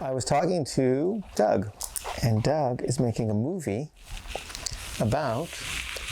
I was talking to Doug, and Doug is making a movie about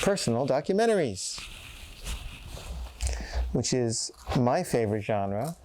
personal documentaries, which is my favorite genre,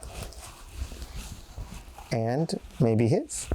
and maybe his.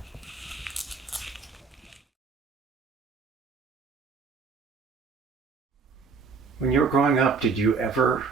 When you were growing up, did you ever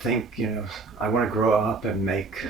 think, I want to grow up and make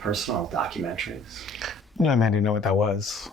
personal documentaries? No, I didn't know what that was.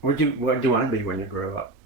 What do you want to be when you grow up?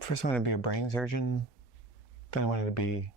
First I wanted to be a brain surgeon. Then I wanted to be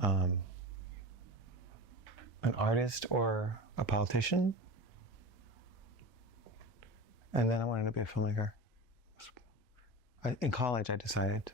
an artist or a politician. And then I wanted to be a filmmaker. In college, I decided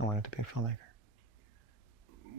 I wanted to be a filmmaker.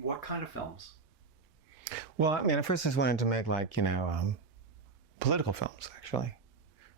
What kind of films? Well, at first I just wanted to make political films, actually.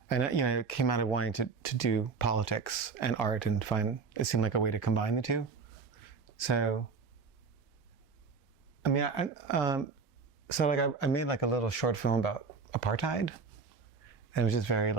And, it came out of wanting to do politics and art and it seemed like a way to combine the two. So, I made like a little short film about apartheid. And it was just very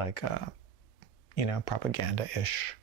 propaganda-ish.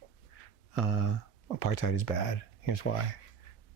Apartheid is bad. Here's why.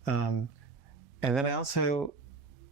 And then I also,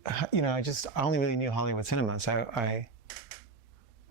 I only really knew Hollywood cinema. So I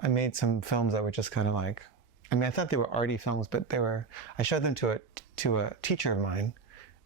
made some films that were just kind of I thought they were arty films, but I showed them to a teacher of mine,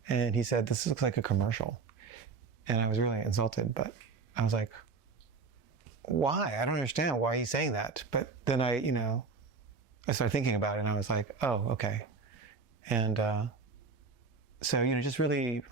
and he said, "This looks like a commercial." And I was really insulted, but I was like, why? I don't understand why he's saying that. But then I started thinking about it, and I was like, oh, okay. And so, just really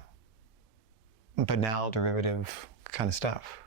banal, derivative kind of stuff.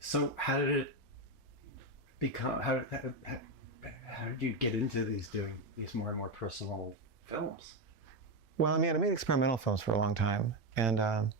So how did it become, how did you get into doing these more and more personal films? Well, I made experimental films for a long time. And,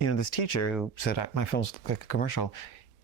this teacher who said my films look like a commercial,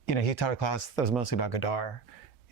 he taught a class that was mostly about Godard.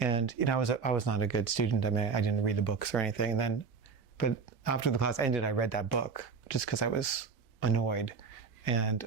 And, I was not a good student. I didn't read the books or anything. But after the class ended, I read that book just because I was annoyed. And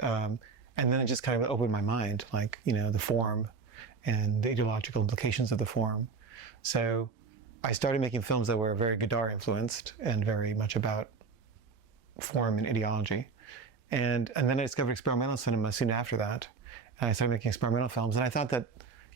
then it just kind of opened my mind, the form and the ideological implications of the form. So I started making films that were very Godard influenced and very much about form and ideology. And then I discovered experimental cinema soon after that. And I started making experimental films. And I thought that,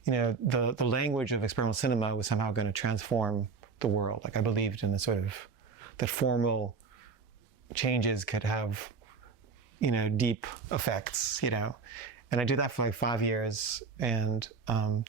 the language of experimental cinema was somehow going to transform the world. I believed in that formal changes could have, deep effects, And I did that for 5 years. And I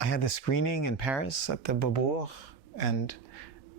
had this screening in Paris at the Beaubourg, and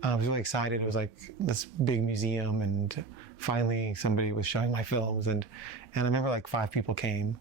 I was really excited. It was like this big museum, and finally somebody was showing my films. And I remember 5 people came,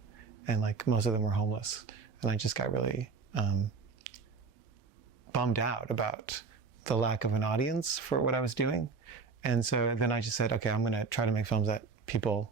and most of them were homeless. And I just got really bummed out about the lack of an audience for what I was doing. And so then I just said, okay, I'm going to try to make films that people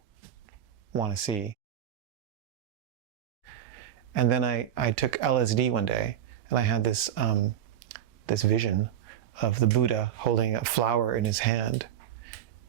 want to see. And then I took LSD one day, and I had this vision of the Buddha holding a flower in his hand.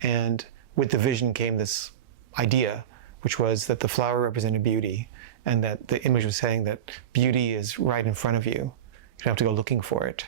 And with the vision came this idea, which was that the flower represented beauty, and that the image was saying that beauty is right in front of you. You don't have to go looking for it.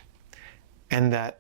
And that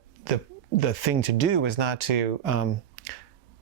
the thing to do was not to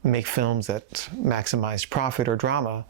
make films that maximized profit or drama,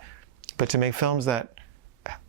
but to make films that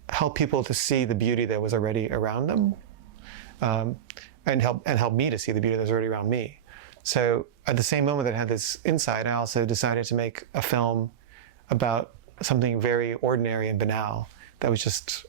help people to see the beauty that was already around them, and help me to see the beauty that was already around me. So at the same moment that I had this insight, I also decided to make a film about something very ordinary and banal that was just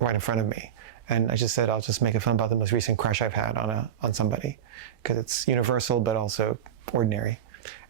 right in front of me. And I just said, I'll just make a film about the most recent crush I've had on somebody, because it's universal but also ordinary.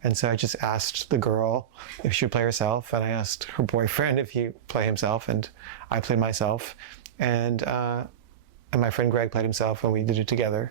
And so I just asked the girl if she would play herself, and I asked her boyfriend if he'd play himself, and I played myself. And my friend Greg played himself, and we did it together.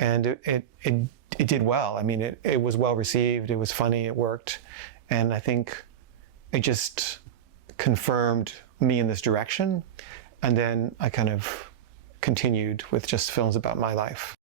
And it did well. It was well received, it was funny, it worked. And I think it just confirmed me in this direction. And then I kind of continued with just films about my life.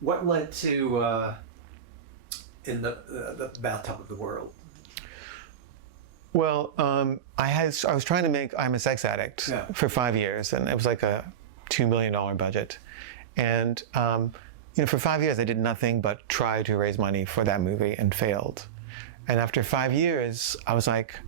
What led to In the bathtub of the world? Well, I was trying to make I'm a Sex Addict Yeah. for 5 years, and it was like a $2 million budget. And for 5 years, I did nothing but try to raise money for that movie and failed. And after 5 years, I was like,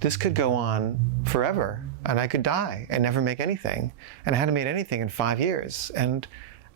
this could go on forever, and I could die and never make anything. And I hadn't made anything in 5 years, and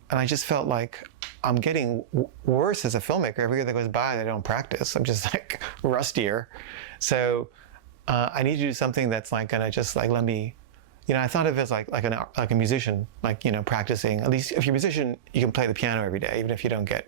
I just felt like I'm getting worse as a filmmaker. Every year that goes by, I don't practice. I'm just like rustier. So I need to do something that's like gonna just like let me. I thought of it as like a musician, like practicing. At least if you're a musician, you can play the piano every day, even if you don't get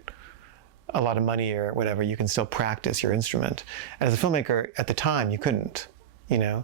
a lot of money or whatever. You can still practice your instrument. And as a filmmaker, at the time, you couldn't. You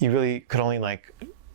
really could only like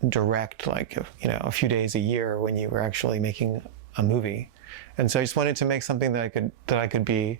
direct like a few days a year when you were actually making a movie. And so I just wanted to make something that I could be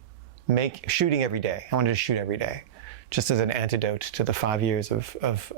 shooting every day. I wanted to shoot every day, just as an antidote to the 5 years of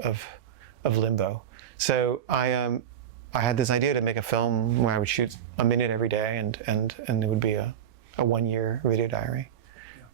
limbo. So I had this idea to make a film where I would shoot a minute every day, and it would be a 1 year video diary.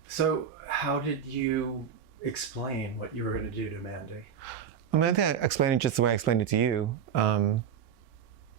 So how did you explain what you were going to do to Mandy? I mean, I think I explained it just the way I explained it to you. I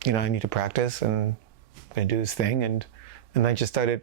need to practice, and I'm going to do this thing, and I just started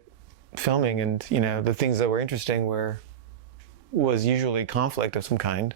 filming, and the things that were interesting was usually conflict of some kind.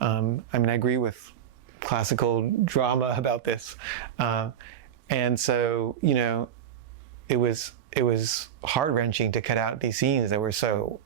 I agree with classical drama about this, and so it was heart-wrenching to cut out these scenes that were so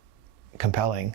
compelling.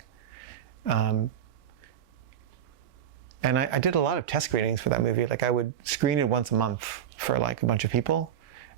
And I did a lot of test screenings for that movie. Like I would screen it once a month for like a bunch of people,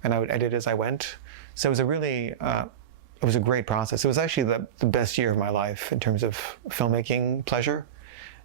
and I would edit as I went. So it was it was a great process. It was actually the best year of my life in terms of filmmaking pleasure,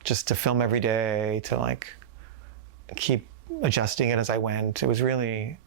just to film every day, to like keep adjusting it as I went. It was really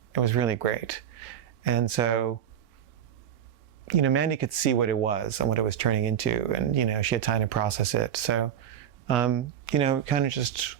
great. And so, Mandy could see what it was and what it was turning into, and she had time to process it. So, it kind of just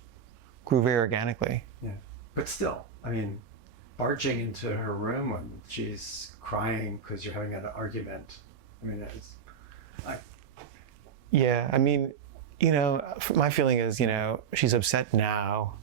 grew very organically. Yeah, but still, barging into her room when she's crying because you're having an argument. Yeah, my feeling is, she's upset now.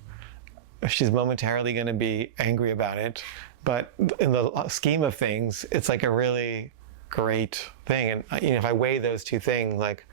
She's momentarily going to be angry about it, but in the scheme of things, it's like a really great thing. And if I weigh those two things, like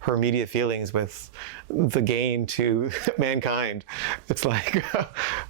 her immediate feelings with the gain to mankind, it's like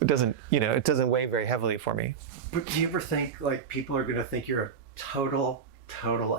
it doesn't weigh very heavily for me. But do you ever think like people are going to think you're a total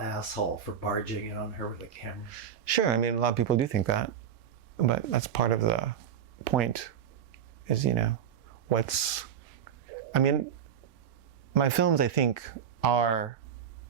asshole for barging in on her with a camera? Sure, a lot of people do think that, but that's part of the point. Is my films, I think, are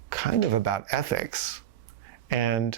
kind of about ethics, and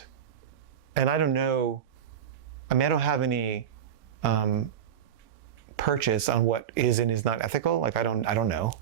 I don't know. I don't have any purchase on what is and is not ethical. Like I don't know.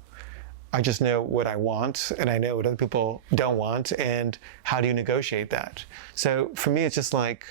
I just know what I want, and I know what other people don't want, and how do you negotiate that? So for me, it's just like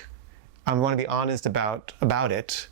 I want to be honest about it,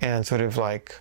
and sort of like,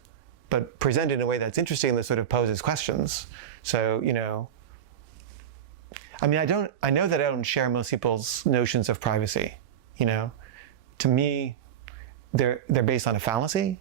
but present it in a way that's interesting, that sort of poses questions. So I know that I don't share most people's notions of privacy. To me, they're based on a fallacy,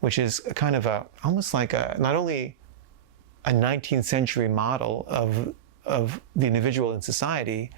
which is kind of almost like not only a 19th century model of the individual in society,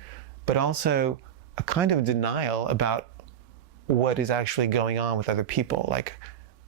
but also a kind of denial about what is actually going on with other people. Like,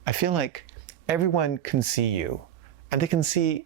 I feel like everyone can see you, and they can see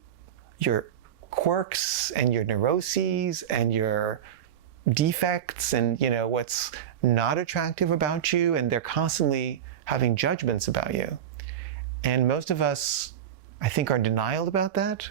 your quirks and your neuroses and your defects and what's not attractive about you, and they're constantly having judgments about you. And most of us, I think, are in denial about that.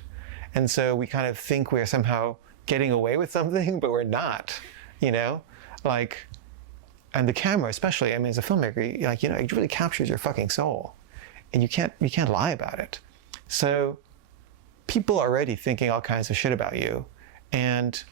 And so we kind of think we're somehow getting away with something, but we're not, like, and the camera especially, as a filmmaker, it really captures your fucking soul, and you can't lie about it. So people are already thinking all kinds of shit about you, and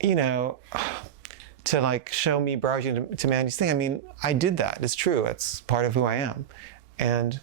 to like show me barging to Mandy's thing, I did that. It's true. It's part of who I am. And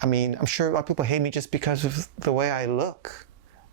I'm sure a lot of people hate me just because of the way I look,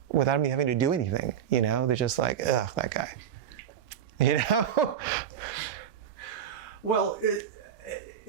without me having to do anything. They're just like, ugh, that guy. Well,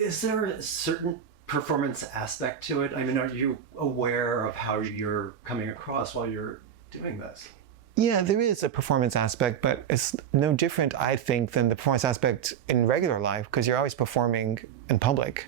Is there a certain performance aspect to it? I mean, are you aware of how you're coming across while you're doing this? Yeah, there is a performance aspect, but it's no different, I think, than the performance aspect in regular life, because you're always performing in public.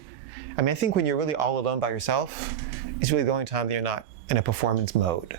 I mean, I think when you're really all alone by yourself, it's really the only time that you're not in a performance mode.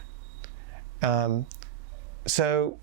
So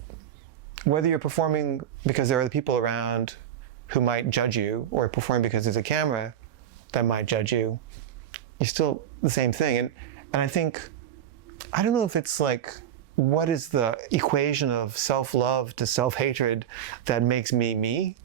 whether you're performing because there are other people around who might judge you, or performing because there's a camera that might judge you, you're still the same thing. And I think, I don't know if it's like, what is the equation of self-love to self-hatred that makes me me?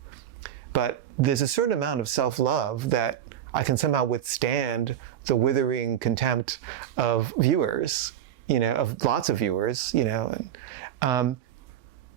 But there's a certain amount of self-love that I can somehow withstand the withering contempt of viewers, of lots of viewers,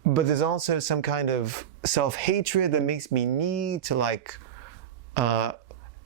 but there's also some kind of self-hatred that makes me need to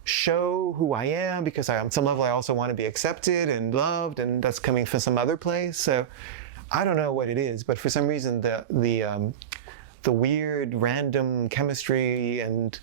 show who I am, because on some level I also want to be accepted and loved, and that's coming from some other place. So I don't know what it is, but for some reason the weird random chemistry and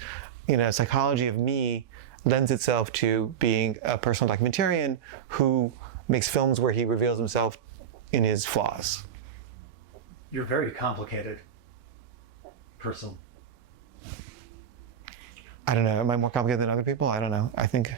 psychology of me lends itself to being a personal documentarian who makes films where he reveals himself in his flaws. You're a very complicated person. I don't know. Am I more complicated than other people? I don't know. I think.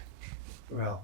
Well,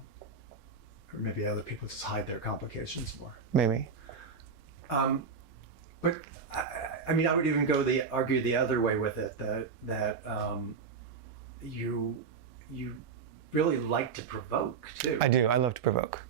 or maybe other people just hide their complications more. Maybe. But I mean, I would even argue the other way with it, that you really like to provoke too. I do. I love to provoke.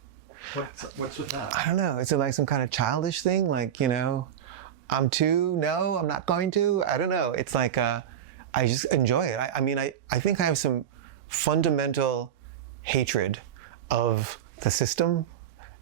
What's with that? I don't know. Is it like some kind of childish thing? Like, I'm not going to. I don't know. It's like I just enjoy it. I mean, I think I have some fundamental hatred of the system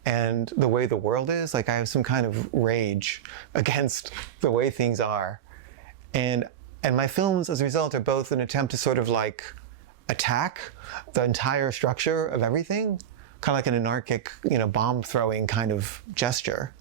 and the way the world is. Like, I have some kind of rage against the way things are. And my films, as a result, are both an attempt to sort of like attack the entire structure of everything, kind of like an anarchic, bomb throwing kind of gesture.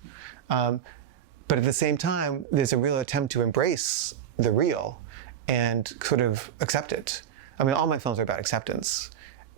But at the same time, there's a real attempt to embrace the real and sort of accept it. I mean, all my films are about acceptance.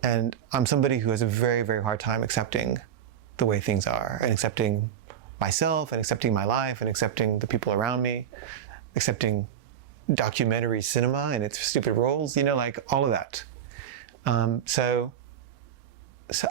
And I'm somebody who has a very, very hard time accepting the way things are, and accepting myself, and accepting my life, and accepting the people around me, accepting documentary cinema and its stupid roles, like all of that. So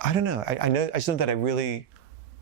I don't know. I just know that I really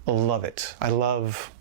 love it. I love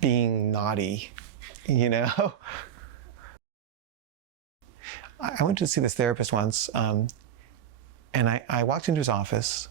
being naughty, I went to see this therapist once, and I walked into his office,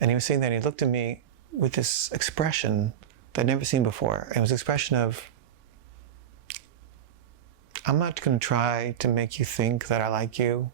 and he was sitting there, and he looked at me with this expression that I'd never seen before. And it was an expression of, I'm not going to try to make you think that I like you,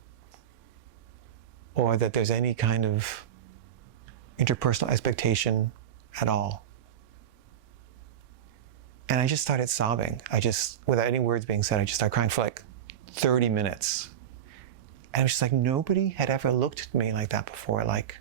or that there's any kind of interpersonal expectation at all. And I just started sobbing. Without any words being said, I just started crying for like 30 minutes. And it was just like, nobody had ever looked at me like that before. Like,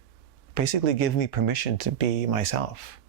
basically give me permission to be myself.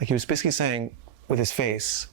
Like, he was basically saying with his face,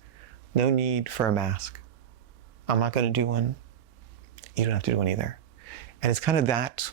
no need for a mask. I'm not going to do one. You don't have to do one either. And it's kind of that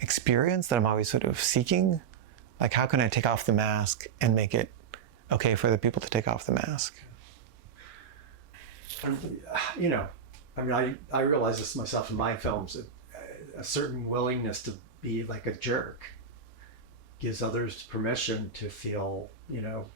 experience that I'm always sort of seeking. Like, how can I take off the mask and make it okay for other people to take off the mask? I mean, I realize this myself in my films. A certain willingness to be like a jerk gives others permission to feel,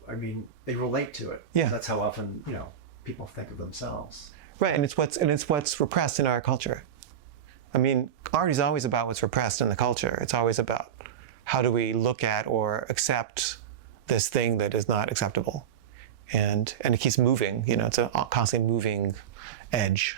I mean, they relate to it. Yeah. That's how often, people think of themselves. Right, and it's what's repressed in our culture. I mean, art is always about what's repressed in the culture. It's always about how do we look at or accept this thing that is not acceptable. And it keeps moving, it's a constantly moving edge.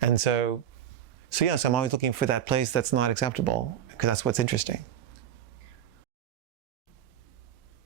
And so yes, I'm always looking for that place that's not acceptable, because that's what's interesting.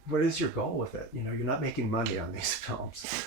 What is your goal with it? You're not making money on these films.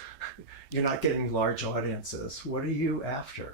You're not getting large audiences. What are you after?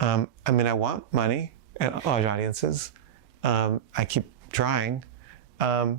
I mean, I want money and large audiences. I keep trying. I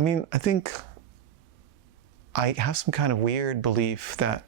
mean, I think I have some kind of weird belief that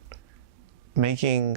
making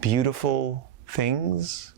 beautiful things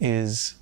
is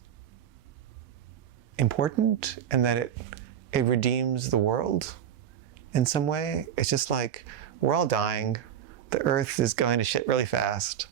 important and that it redeems the world in some way. It's just like, we're all dying. The earth is going to shit really fast.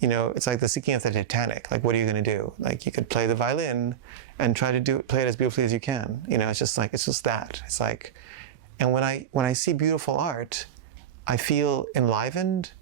You know, it's like the sinking of the Titanic. Like, what are you going to do? Like, you could play the violin and try to play it as beautifully as you can. You know, it's just that. It's like, and when I see beautiful art, I feel enlivened.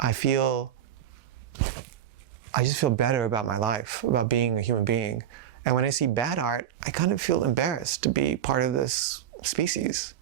I just feel better about my life, about being a human being. And when I see bad art, I kind of feel embarrassed to be part of this species.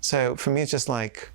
So for me, it's just like,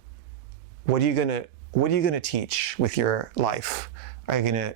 what are you gonna teach with your life? Are you gonna,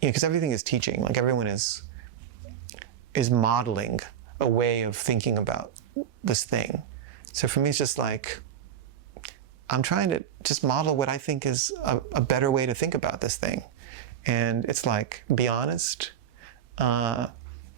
because everything is teaching. Like, everyone is modeling a way of thinking about this thing. So for me, it's just like, I'm trying to just model what I think is a better way to think about this thing. And it's like, be honest,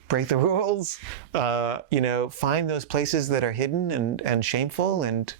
break the rules, find those places that are hidden and shameful and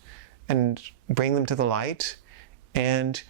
bring them to the light. And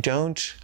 don't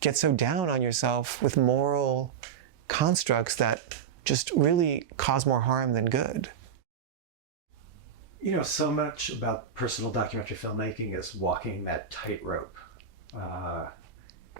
get so down on yourself with moral constructs that really cause more harm than good. You know, so much about personal documentary filmmaking is walking that tightrope.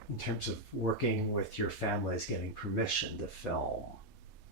In terms of working with your families, getting permission to film,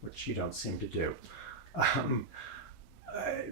which you don't seem to do.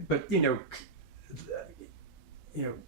But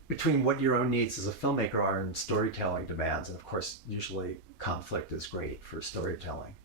between what your own needs as a filmmaker are and storytelling demands, and of course, usually conflict is great for storytelling.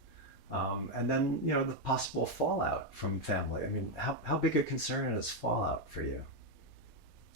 And then, the possible fallout from family. I mean, how big a concern is fallout for you?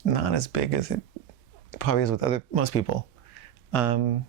Not as big as it probably is with most people. Have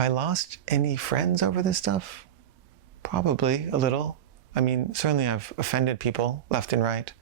I lost any friends over this stuff? Probably a little. I mean, certainly I've offended people left and right.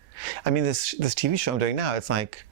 I mean, this TV show I'm doing now, it's like,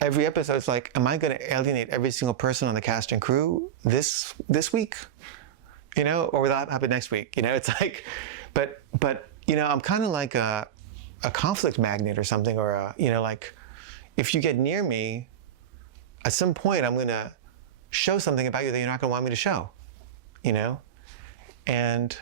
every episode is like, am I going to alienate every single person on the cast and crew this week? Or will that happen next week? It's like, but I'm kind of like a conflict magnet or something, or like, if you get near me, at some point I'm going to show something about you that you're not going to want me to show, and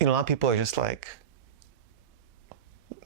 a lot of people are just like,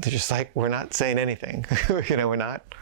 they're just like, we're not saying anything. We're not.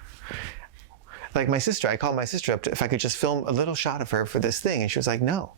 Like my sister, I called my sister up if I could just film a little shot of her for this thing. And she was like, no,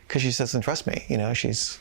because she doesn't trust me. She's,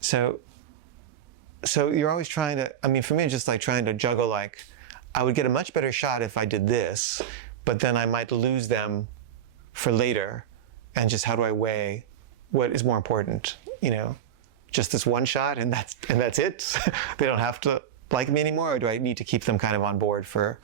so you're always trying to, I mean, for me, it's just like trying to juggle, like, I would get a much better shot if I did this, but then I might lose them for later. And just how do I weigh what is more important, just this one shot and that's it? They don't have to like me anymore, or do I need to keep them kind of on board for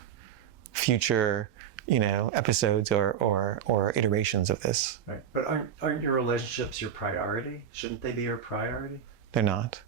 future, episodes or iterations of this? Right. But aren't your relationships your priority? Shouldn't they be your priority? They're not.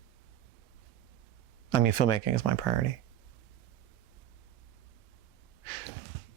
I mean, filmmaking is my priority.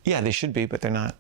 Yeah, they should be, but they're not.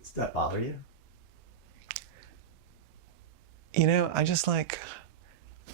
Does that bother you? I just I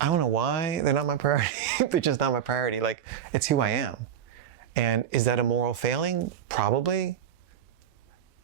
don't know why they're not my priority. They're just not my priority. Like, it's who I am. And is that a moral failing? Probably,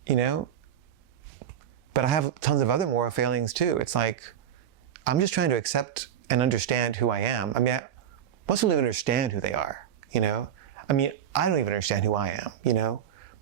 but I have tons of other moral failings too. It's like, I'm just trying to accept and understand who I am. I mean, most people don't even understand who they are, I mean, I don't even understand who I am,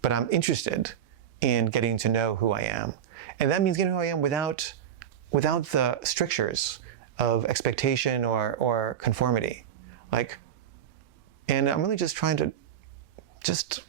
but I'm interested in getting to know who I am. And that means getting who I am without the strictures of expectation or conformity. And I'm really just trying to just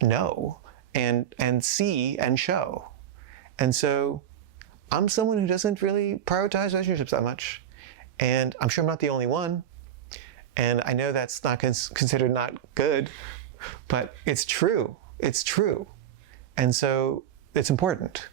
know and see and show. And so I'm someone who doesn't really prioritize relationships that much. And I'm sure I'm not the only one. And I know that's not considered not good, but it's true. It's true. And so it's important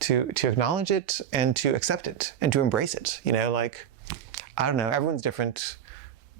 to acknowledge it and to accept it and to embrace it. I don't know, everyone's different.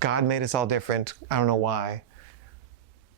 God made us all different. I don't know why.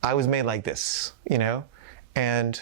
I was made like this, and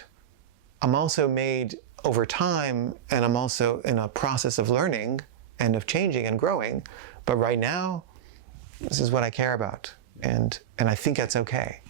I'm also made over time, and I'm also in a process of learning and of changing and growing. But right now, this is what I care about. and I think that's okay.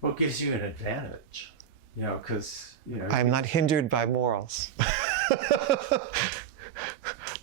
What gives you an advantage? You know, because, you know, I'm not hindered by morals.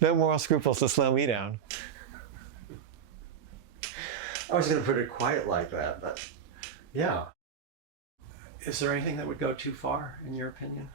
No moral scruples to slow me down. I was going to put it quiet like that, but yeah. Is there anything that would go too far, in your opinion?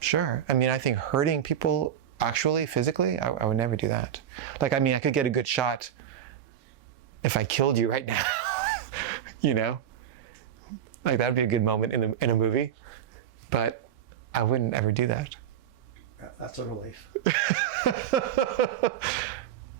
Sure. I mean, I think hurting people actually, physically, I would never do that. Like, I mean, I could get a good shot if I killed you right now, you know? Like, that'd be a good moment in a movie, but I wouldn't ever do that. That's a relief.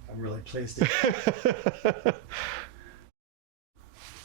I'm really pleased to hear.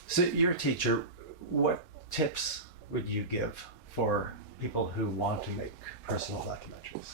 So you're a teacher. What tips would you give for people who want to make personal documentaries?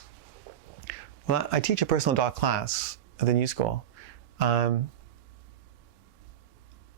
Well, I teach a personal doc class at the New School. I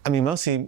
mean, mostly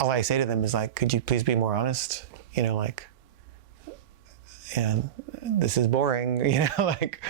all I say to them is like, could you please be more honest? You know, like, and this is boring, you know, like,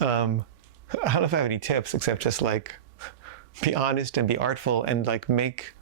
I don't know if I have any tips except just like, be honest and be artful and like make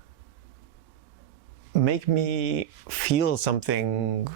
me feel something,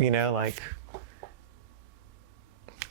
you know, like, I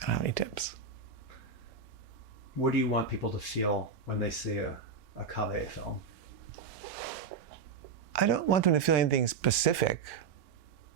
don't have any tips. What do you want people to feel when they see a Caveh film? I don't want them to feel anything specific.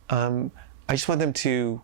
I just want them to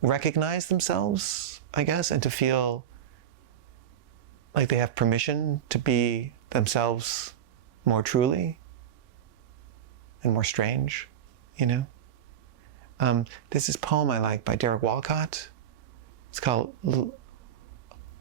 recognize themselves, I guess, and to feel like they have permission to be themselves more truly and more strange, you know? There's this poem I like by Derek Walcott. It's called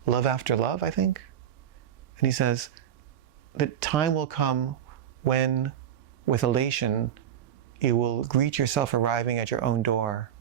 Love After Love, I think. And he says, the time will come when, with elation, you will greet yourself arriving at your own door,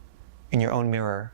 in your own mirror,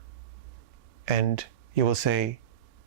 and you will say,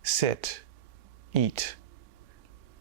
sit, eat.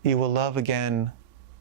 You will love again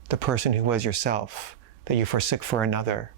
the person who was yourself, that you forsook for another.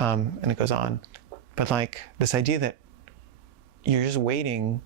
And it goes on. But like this idea that you're just waiting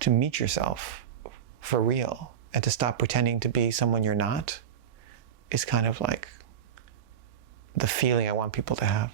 to meet yourself for real and to stop pretending to be someone you're not is kind of like the feeling I want people to have.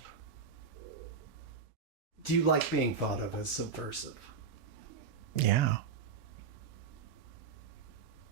Do you like being thought of as subversive? Yeah.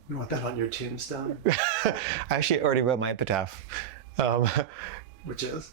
You want that on your tombstone? I actually already wrote my epitaph. Which is?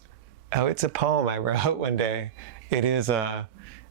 Oh, it's a poem I wrote one day. It is,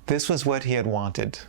this was what he had wanted,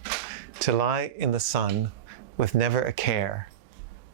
to lie in the sun with never a care,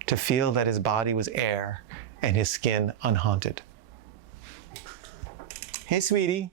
to feel that his body was air and his skin unhaunted. Hey, sweetie.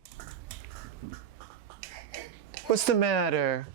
What's the matter?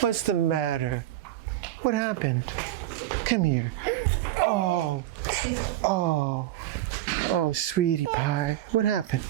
What's the matter? What happened? Come here. Oh, sweetie pie. What happened?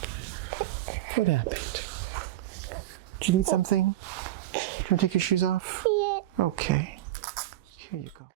What happened? Do you need something? Do you want to take your shoes off? Yeah. Okay. Here you go.